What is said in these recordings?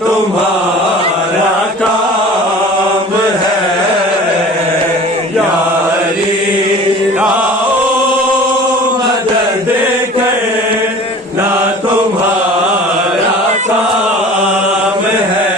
تمہارا کام ہے یاری آؤ مدد کرنا تمہارا کام ہے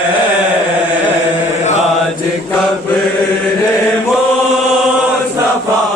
آج قبر مصطفیٰ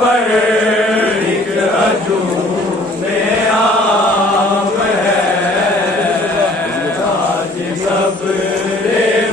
پر ایک ہجوم عام ہے آج قبر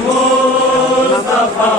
مصطفیٰ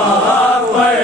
پر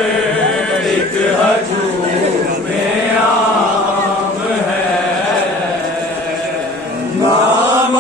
ایک ہجوم عام ہے نام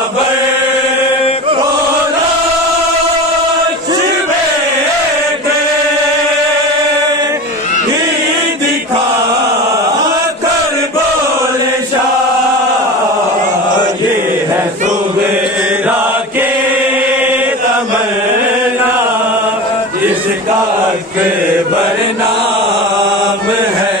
جس کا اکبر نام ہے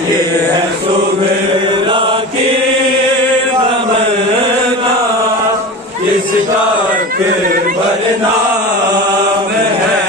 یہ ہے صغرا کی تمنا جس کا اکبر نام ہے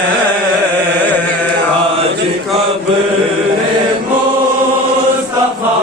آج قبر مصطفیٰ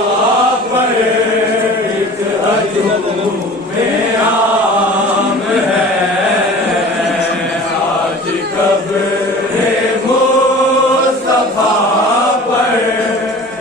پر ایک ہجوم عام ہے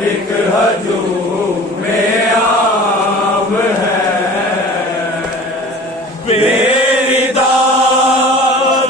ایک ہجوم عام ہے بیدا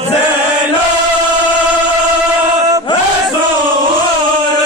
زینب حضور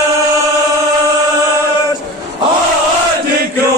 آج کیوں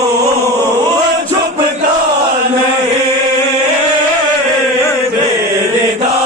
چھپ کر نہیں بیدا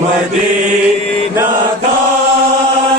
مدینہ کا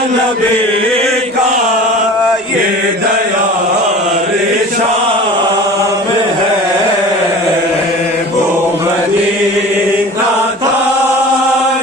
نبی کا یہ دیار شام ہے وہ مدینہ کا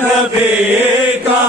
نبی کا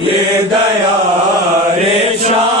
یہ دیار شام